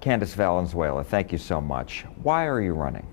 Candace Valenzuela, thank you so much. Why are you running?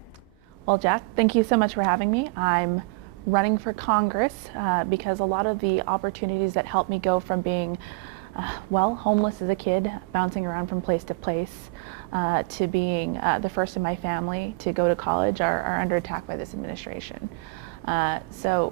Well, Jack, thank you so much for having me. I'm running for Congress because a lot of the opportunities that helped me go from being, homeless as a kid, bouncing around from place to place, to being the first in my family to go to college are under attack by this administration. So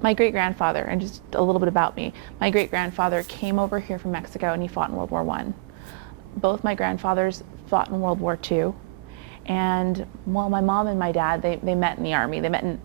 my great-grandfather, and just a little bit about me, my great-grandfather came over here from Mexico and he fought in World War I. Both my grandfathers fought in World War II. And well, my mom and my dad, they met in the Army. They met in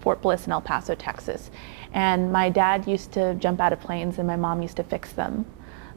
Fort Bliss in El Paso, Texas. And my dad used to jump out of planes and my mom used to fix them.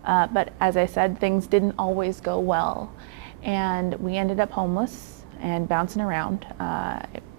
But as I said, things didn't always go well. And we ended up homeless and bouncing around.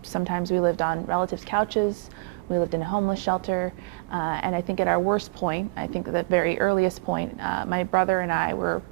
Sometimes we lived on relatives' couches. We lived in a homeless shelter. And I think at our worst point, I think at the very earliest point, my brother and I were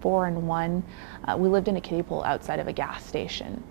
4 and 1. We lived in a kiddie pool outside of a gas station.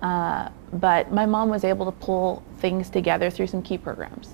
But my mom was able to pull things together through some key programs.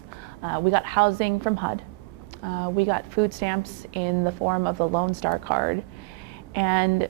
We got housing from HUD. We got food stamps in the form of the Lone Star card. And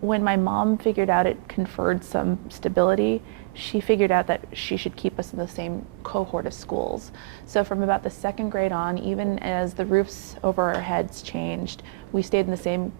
when my mom figured out it conferred some stability, she figured out that she should keep us in the same cohort of schools. So from about the 2nd grade on, even as the roofs over our heads changed, we stayed in the same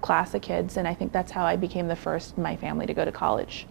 class of kids, and I think that's how I became the first in my family to go to college.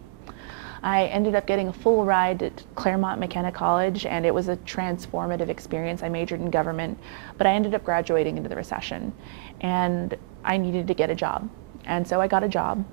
I ended up getting a full ride at Claremont McKenna College, and it was a transformative experience. I majored in government, but I ended up graduating into the recession, and I needed to get a job. And so I got a job,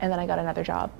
and then I got another job,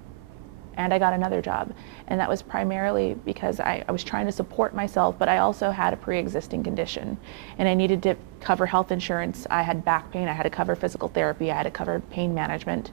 and I got another job. And that was primarily because I was trying to support myself, but I also had a pre-existing condition, and I needed to cover health insurance. I had back pain, I had to cover physical therapy, I had to cover pain management.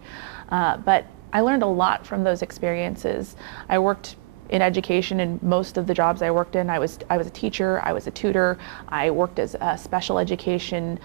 But I learned a lot from those experiences. I worked in education, and most of the jobs I worked in, I was a teacher, I was a tutor, I worked as a special education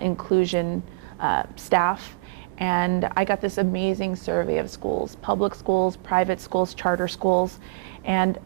inclusion staff. And I got this amazing survey of schools, public schools, private schools, charter schools, and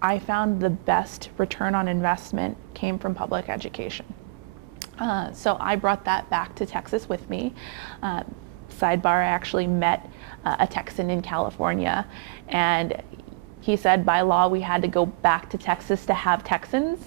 I found the best return on investment came from public education. So I brought that back to Texas with me. Sidebar, I actually met a Texan in California, and he said by law we had to go back to Texas to have Texans,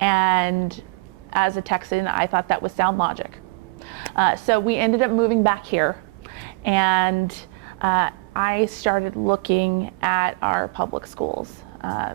and as a Texan, I thought that was sound logic. So we ended up moving back here, and I started looking at our public schools,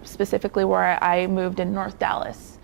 specifically where I moved in North Dallas.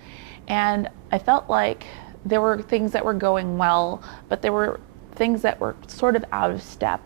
And I felt like there were things that were going well, but there were things that were sort of out of step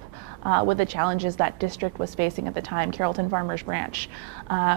with the challenges that district was facing at the time, Carrollton Farmers Branch.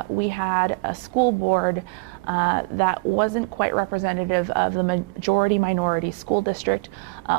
We had a school board that wasn't quite representative of the majority minority school district,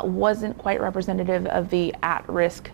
wasn't quite representative of the at-risk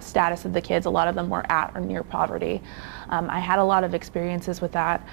status of the kids. A lot of them were at or near poverty. I had a lot of experiences with that,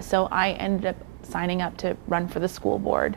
so I ended up signing up to run for the school board,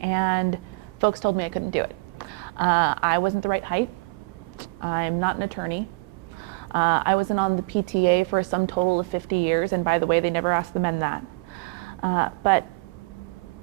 and folks told me I couldn't do it. I wasn't the right height. I'm not an attorney. I wasn't on the PTA for a sum total of 50 years, and by the way, they never asked the men that. But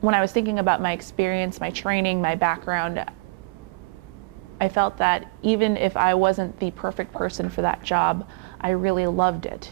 when I was thinking about my experience, my training, my background, I felt that even if I wasn't the perfect person for that job, I really loved it.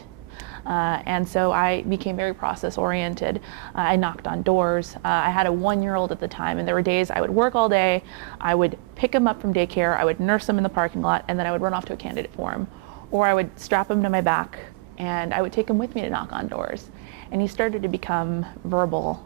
And so I became very process-oriented. I knocked on doors. I had a 1-year-old at the time, and there were days I would work all day, I would pick him up from daycare, I would nurse him in the parking lot, and then I would run off to a candidate forum. Or I would strap him to my back, and I would take him with me to knock on doors. And he started to become verbal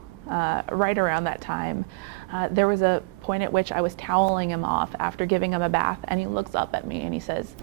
right around that time. There was a point at which I was toweling him off after giving him a bath, and he looks up at me and he says,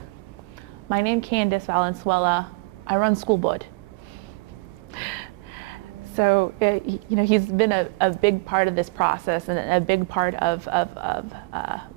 "My name's Candace Valenzuela. I run school board." So, he's been a big part of this process and a big part of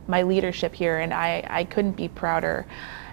my leadership here, and I couldn't be prouder.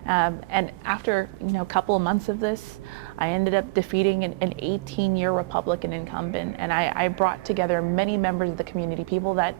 And after a couple of months of this, I ended up defeating an 18-year Republican incumbent, and I brought together many members of the community, people that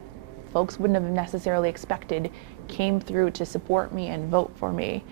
folks wouldn't have necessarily expected came through to support me and vote for me.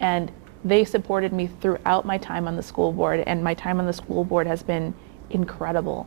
And they supported me throughout my time on the school board, and my time on the school board has been incredible.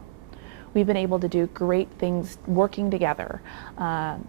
We've been able to do great things working together.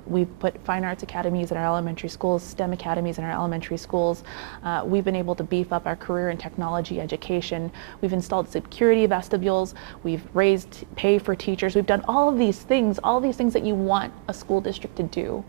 We've put fine arts academies in our elementary schools, STEM academies in our elementary schools. We've been able to beef up our career and technology education. We've installed security vestibules. We've raised pay for teachers. We've done all of these things that you want a school district to do.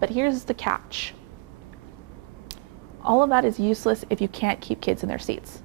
But here's the catch. All of that is useless if you can't keep kids in their seats.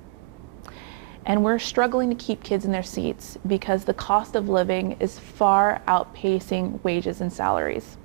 And we're struggling to keep kids in their seats because the cost of living is far outpacing wages and salaries.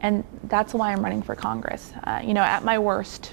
And that's why I'm running for Congress. At my worst,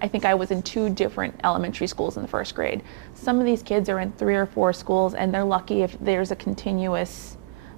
I think I was in 2 different elementary schools in the 1st grade. Some of these kids are in 3 or 4 schools, and they're lucky if there's a continuous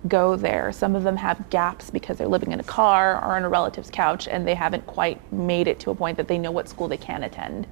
go there. Some of them have gaps because they're living in a car or on a relative's couch, and they haven't quite made it to a point that they know what school they can attend.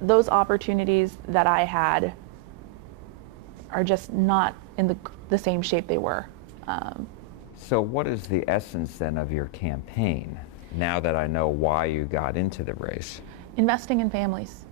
Those opportunities that I had are just not in the same shape they were. So what is the essence then of your campaign, now that I know why you got into the race? Investing in families.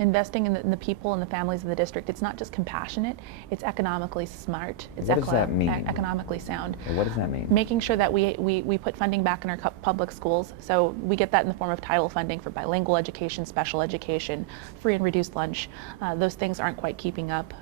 Investing in the people and the families of the district. It's not just compassionate, it's economically smart. It's what does that mean? Economically sound. What does that mean? Making sure that we put funding back in our public schools. So we get that in the form of title funding for bilingual education, special education, free and reduced lunch. Those things aren't quite keeping up.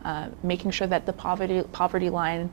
Making sure that the poverty line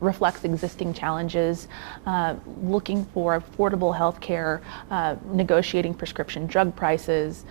reflects existing challenges. Looking for affordable health care, negotiating prescription drug prices,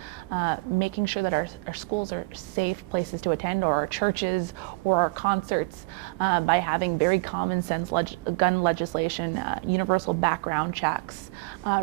making sure that our schools are safe places to attend, or our churches, or our concerts, by having very common sense gun legislation, universal background checks,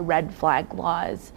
red flag laws,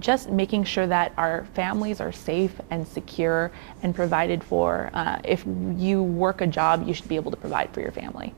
just making sure that our families are safe and secure and provided for. If you work a job, you should be able to provide for your family.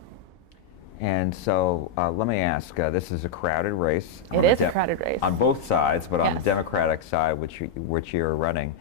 And so let me ask, this is a crowded race. It is a crowded race. On both sides, but on Yes. the Democratic side, which you're running.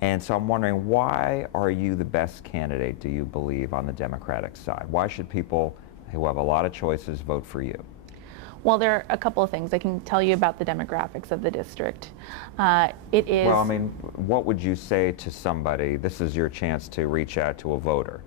And so I'm wondering, why are you the best candidate, do you believe, on the Democratic side? Why should people who have a lot of choices vote for you? Well, there are a couple of things I can tell you about the demographics of the district. It is. Well, I mean, what would you say to somebody? This is your chance to reach out to a voter.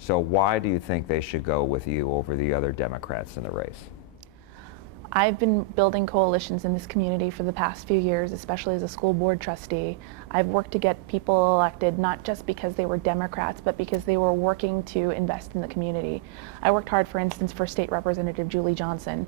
So why do you think they should go with you over the other Democrats in the race? I've been building coalitions in this community for the past few years, especially as a school board trustee. I've worked to get people elected, not just because they were Democrats, but because they were working to invest in the community. I worked hard, for instance, for State Representative Julie Johnson.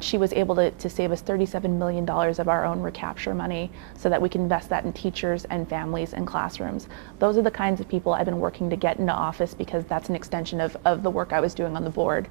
She was able to save us $37 million of our own recapture money so that we can invest that in teachers and families and classrooms. Those are the kinds of people I've been working to get into office, because that's an extension of the work I was doing on the board.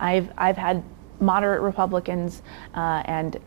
I've had moderate Republicans and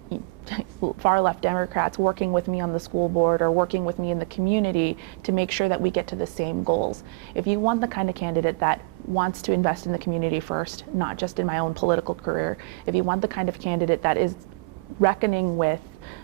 far left Democrats working with me on the school board or working with me in the community to make sure that we get to the same goals. If you want the kind of candidate that wants to invest in the community first, not just in my own political career, if you want the kind of candidate that is reckoning with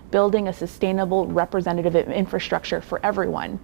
building a sustainable representative infrastructure for everyone,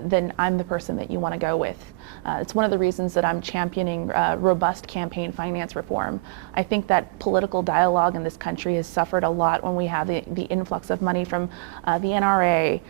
then I'm the person that you want to go with. It's one of the reasons that I'm championing robust campaign finance reform. I think that political dialogue in this country has suffered a lot when we have the influx of money from the NRA,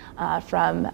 from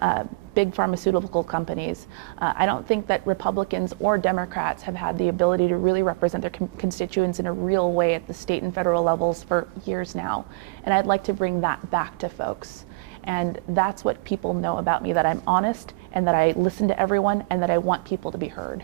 big pharmaceutical companies. I don't think that Republicans or Democrats have had the ability to really represent their constituents in a real way at the state and federal levels for years now. And I'd like to bring that back to folks. And that's what people know about me, that I'm honest and that I listen to everyone and that I want people to be heard.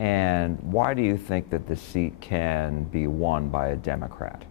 And why do you think that the seat can be won by a Democrat?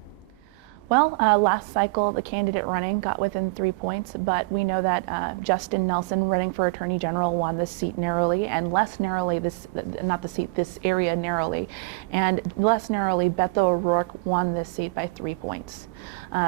Well, last cycle, the candidate running got within 3 points, but we know that Justin Nelson, running for Attorney General, won this seat narrowly, and less narrowly, this area narrowly, and less narrowly, Beto O'Rourke won this seat by 3 points.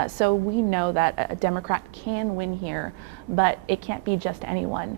So we know that a Democrat can win here, but it can't be just anyone.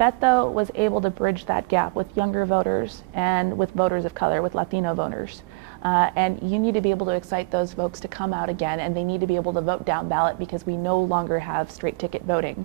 Beto was able to bridge that gap with younger voters and with voters of color, with Latino voters. And you need to be able to excite those folks to come out again, and they need to be able to vote down ballot because we no longer have straight ticket voting.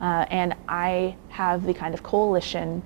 And I have the kind of coalition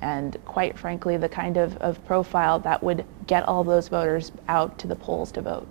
and, quite frankly, the kind of profile that would get all those voters out to the polls to vote.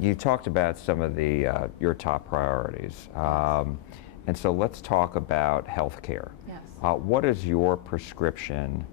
You talked about some of your top priorities. And so let's talk about health care. Yes. What is your prescription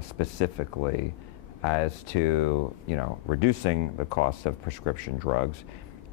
specifically as to, reducing the cost of prescription drugs,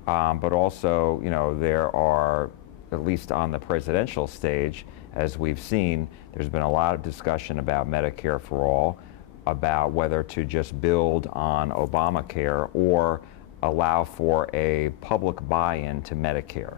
but also, there are, at least on the presidential stage, as we've seen, there's been a lot of discussion about Medicare for all, about whether to just build on Obamacare or allow for a public buy-in to Medicare.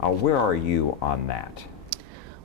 Where are you on that?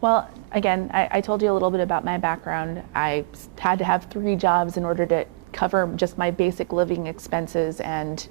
Well, again, I told you a little bit about my background. I had to have 3 jobs in order to cover just my basic living expenses and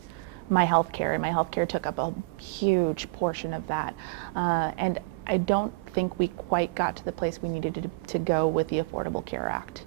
my health care, and my health care took up a huge portion of that. And I don't think we quite got to the place we needed to go with the Affordable Care Act.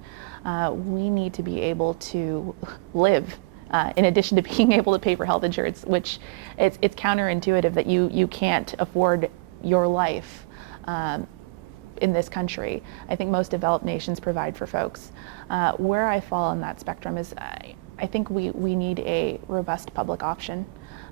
We need to be able to live in addition to being able to pay for health insurance, which it's counterintuitive that you can't afford your life in this country. I think most developed nations provide for folks. Where I fall on that spectrum is I think we need a robust public option.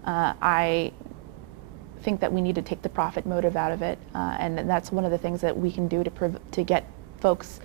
I think that we need to take the profit motive out of it, and that's one of the things that we can do to get folks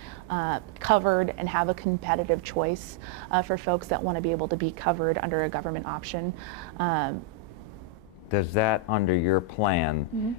covered and have a competitive choice for folks that want to be able to be covered under a government option. Does that, under your plan,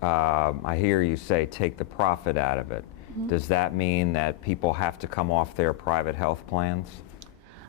I hear you say take the profit out of it. Does that mean that people have to come off their private health plans?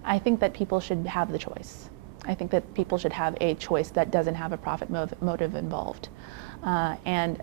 I think that people should have the choice. I think that people should have a choice that doesn't have a profit motive involved. And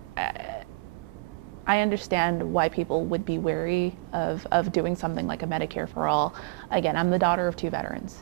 I understand why people would be wary of doing something like a Medicare for all. Again, I'm the daughter of 2 veterans.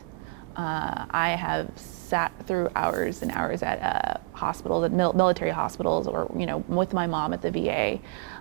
I have sat through hours and hours at hospitals, at military hospitals, or with my mom at the VA.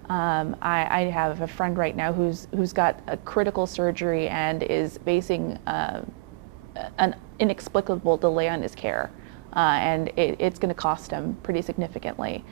I have a friend right now who's got a critical surgery and is facing an inexplicable delay on his care, and it's going to cost him pretty significantly.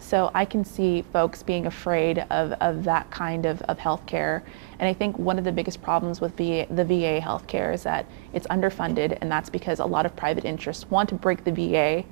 So I can see folks being afraid of that kind of health care. And I think one of the biggest problems with the VA healthcare is that it's underfunded, and that's because a lot of private interests want to break the VA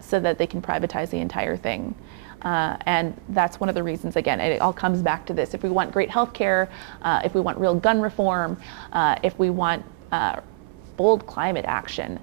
so that they can privatize the entire thing. And that's one of the reasons, again, it all comes back to this. If we want great healthcare, if we want real gun reform, if we want bold climate action,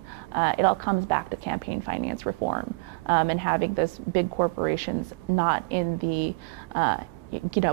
it all comes back to campaign finance reform and having those big corporations not in the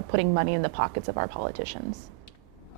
putting money in the pockets of our politicians.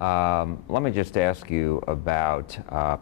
Let me just ask you about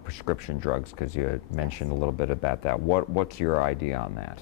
prescription drugs, because you had mentioned a little bit about that. What's your idea on that?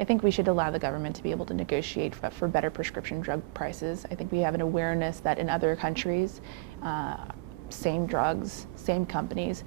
I think we should allow the government to be able to negotiate for better prescription drug prices. I think we have an awareness that in other countries, same drugs, same companies,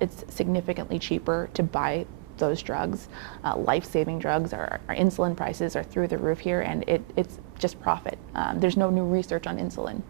it's significantly cheaper to buy those drugs. Life-saving drugs, our insulin prices are through the roof here, and it's just profit. There's no new research on insulin.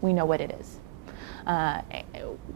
We know what it is.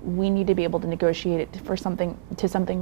We need to be able to negotiate it for something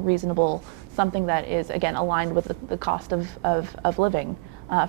reasonable, something that is, again, aligned with the cost of living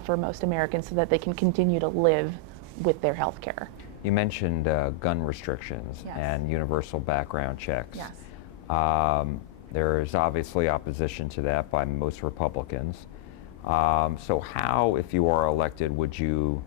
for most Americans, so that they can continue to live with their health care. You mentioned gun restrictions. Yes. And universal background checks. Yes. There is obviously opposition to that by most Republicans. So how, if you are elected, would you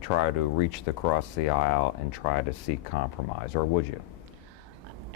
try to reach across the aisle and try to seek compromise, or would you?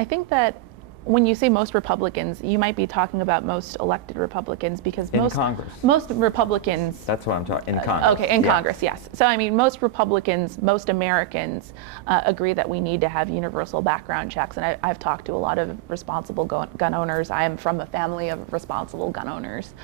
I think that when you say most Republicans, you might be talking about most elected Republicans, because most Republicans. That's what I'm talking, in Congress. Okay, in Congress, yes. So I mean, most Republicans, most Americans agree that we need to have universal background checks. And I've talked to a lot of responsible gun owners. I am from a family of responsible gun owners.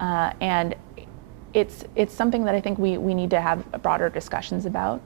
And it's something that I think we need to have broader discussions about.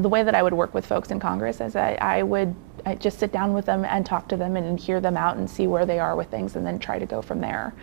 The way that I would work with folks in Congress is I would just sit down with them and talk to them and hear them out and see where they are with things, and then try to go from there.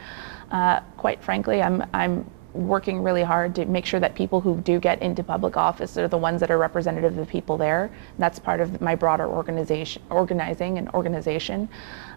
Quite frankly, I'm working really hard to make sure that people who do get into public office are the ones that are representative of the people there. That's part of my broader organizing and organization.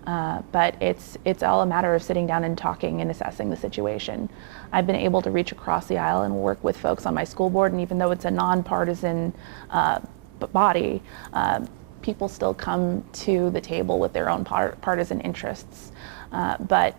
But it's all a matter of sitting down and talking and assessing the situation. I've been able to reach across the aisle and work with folks on my school board, and even though it's a nonpartisan body, people still come to the table with their own partisan interests. But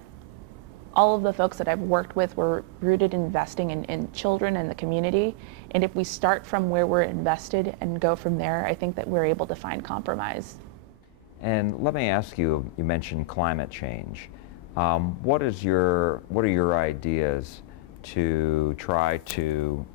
all of the folks that I've worked with were rooted in investing in children and the community. And if we start from where we're invested and go from there, I think that we're able to find compromise. And let me ask you, you mentioned climate change. What are your ideas to try to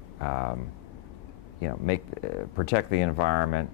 protect the environment,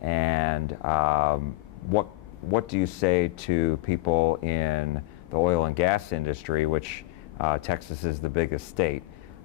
and what do you say to people in the oil and gas industry, which Texas is the biggest state,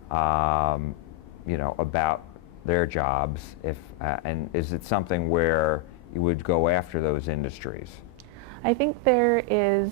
about their jobs? And is it something where you would go after those industries? I think there is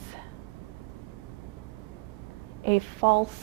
a false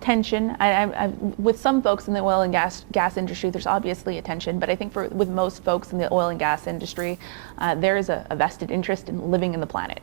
tension. With some folks in the oil and gas industry, there's obviously a tension, but I think with most folks in the oil and gas industry, there is a vested interest in living in the planet.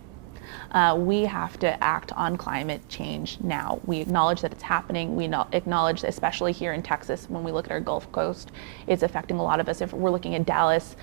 We have to act on climate change now. We acknowledge that it's happening. We acknowledge, especially here in Texas, when we look at our Gulf Coast, it's affecting a lot of us. If we're looking at Dallas,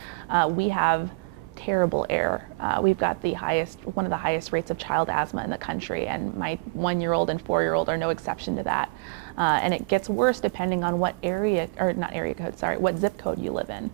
we have terrible air. We've got one of the highest rates of child asthma in the country, and my 1-year-old and 4-year-old are no exception to that. And it gets worse depending on what what zip code you live in.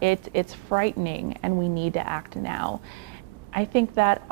It's frightening, and we need to act now. I think that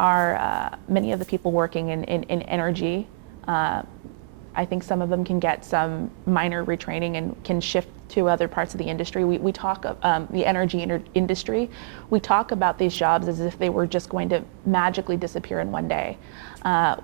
many of the people working in energy, I think some of them can get some minor retraining and can shift to other parts of the industry. We talk of the energy industry. We talk about these jobs as if they were just going to magically disappear in one day.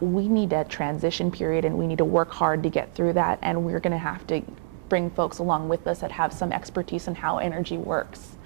We need a transition period, and we need to work hard to get through that. And we're going to have to bring folks along with us that have some expertise in how energy works.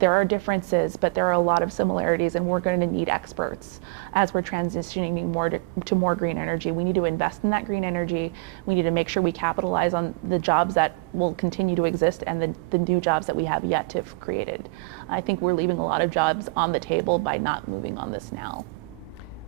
There are differences, but there are a lot of similarities, and we're going to need experts as we're transitioning more to more green energy. We need to invest in that green energy. We need to make sure we capitalize on the jobs that will continue to exist and the new jobs that we have yet to have created. I think we're leaving a lot of jobs on the table by not moving on this now.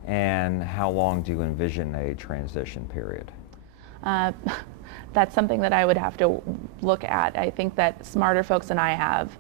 And how long do you envision a transition period? That's something that I would have to look at. I think that smarter folks than I have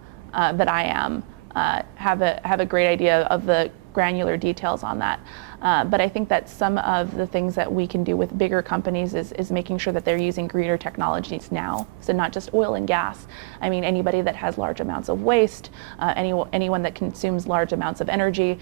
a great idea of the granular details on that. But I think that some of the things that we can do with bigger companies is making sure that they're using greener technologies now. So not just oil and gas. I mean, anybody that has large amounts of waste, anyone that consumes large amounts of energy.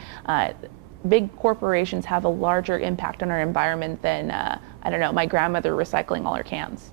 Big corporations have a larger impact on our environment than, my grandmother recycling all her cans.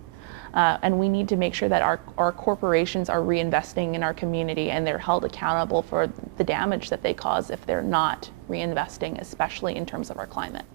And we need to make sure that our corporations are reinvesting in our community, and they're held accountable for the damage that they cause if they're not reinvesting, especially in terms of our climate.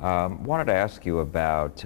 Wanted to ask you about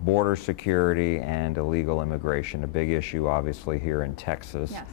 border security and illegal immigration, a big issue obviously here in Texas. Yes.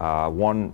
One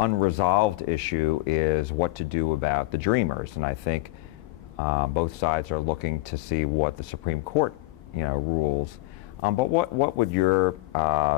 unresolved issue is what to do about the Dreamers, and I think both sides are looking to see what the Supreme Court, rules. But what would your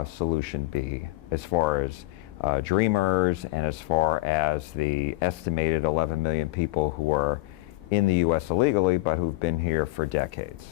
solution be as far as Dreamers and as far as the estimated 11 million people who are in the U.S. illegally but who've been here for decades?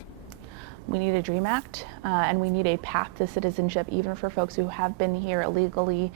We need a DREAM Act, and we need a path to citizenship, even for folks who have been here illegally,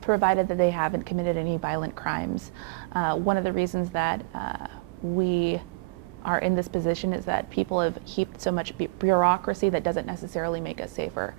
provided that they haven't committed any violent crimes. One of the reasons that we are in this position is that people have heaped so much bureaucracy that doesn't necessarily make us safer.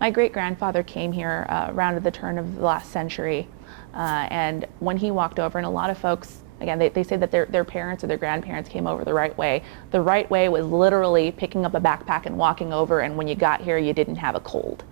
My great-grandfather came here around at the turn of the last century, and when he walked over, and a lot of folks, again, they say that their parents or their grandparents came over the right way. The right way was literally picking up a backpack and walking over, and when you got here, you didn't have a cold.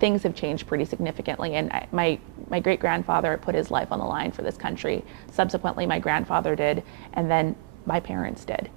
Things have changed pretty significantly, and my great-grandfather put his life on the line for this country. Subsequently, my grandfather did, and then my parents did.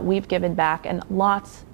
We've given back, and lots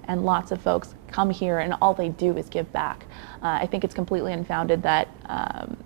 of folks come here, and all they do is give back. I think it's completely unfounded that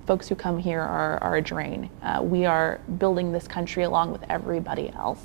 folks who come here are a drain. We are building this country along with everybody else.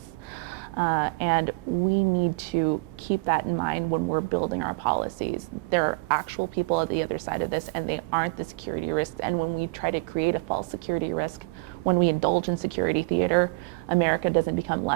And we need to keep that in mind when we're building our policies. There are actual people at the other side of this, and they aren't the security risks. And when we try to create a false security risk, when we indulge in security theater, America doesn't become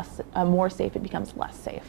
more safe, it becomes less safe.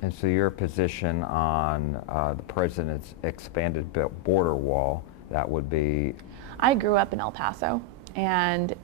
And so your position on the president's expanded border wall, that would be? I grew up in El Paso, and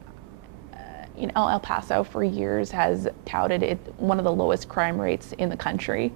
El Paso for years has touted it one of the lowest crime rates in the country.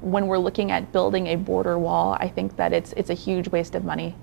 When we're looking at building a border wall, I think that it's a huge waste of money.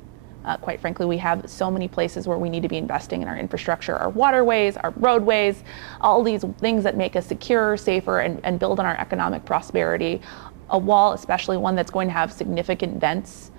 Quite frankly, we have so many places where we need to be investing in our infrastructure, our waterways, our roadways, all these things that make us secure, safer, and build on our economic prosperity. A wall, especially one that's going to have significant vents,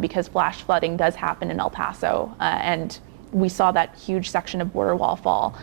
because flash flooding does happen in El Paso, and we saw that huge section of border wall fall,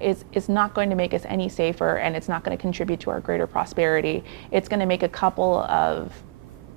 is not going to make us any safer, and it's not going to contribute to our greater prosperity. It's going to make a couple of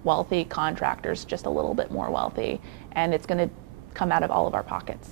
wealthy contractors just a little bit more wealthy, and it's going to come out of all of our pockets.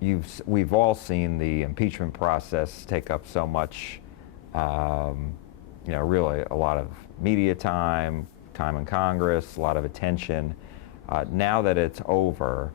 We've all seen the impeachment process take up so much, really a lot of media time in Congress, a lot of attention. Now that it's over,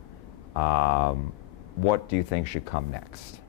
what do you think should come next?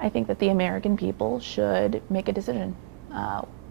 I think that the American people should make a decision.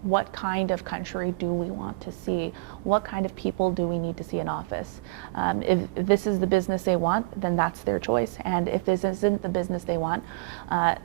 What kind of country do we want to see? What kind of people do we need to see in office? If this is the business they want, then that's their choice. And if this isn't the business they want,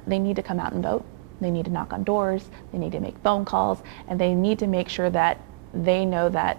they need to come out and vote. They need to knock on doors, they need to make phone calls, and they need to make sure that they know that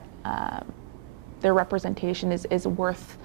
their representation is worth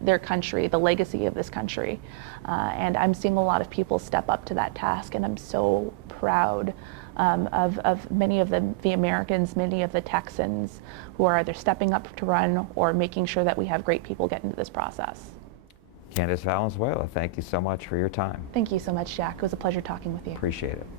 their country, the legacy of this country. And I'm seeing a lot of people step up to that task, and I'm so proud of many of the Americans, many of the Texans who are either stepping up to run or making sure that we have great people get into this process. Candace Valenzuela, thank you so much for your time. Thank you so much, Jack. It was a pleasure talking with you. Appreciate it.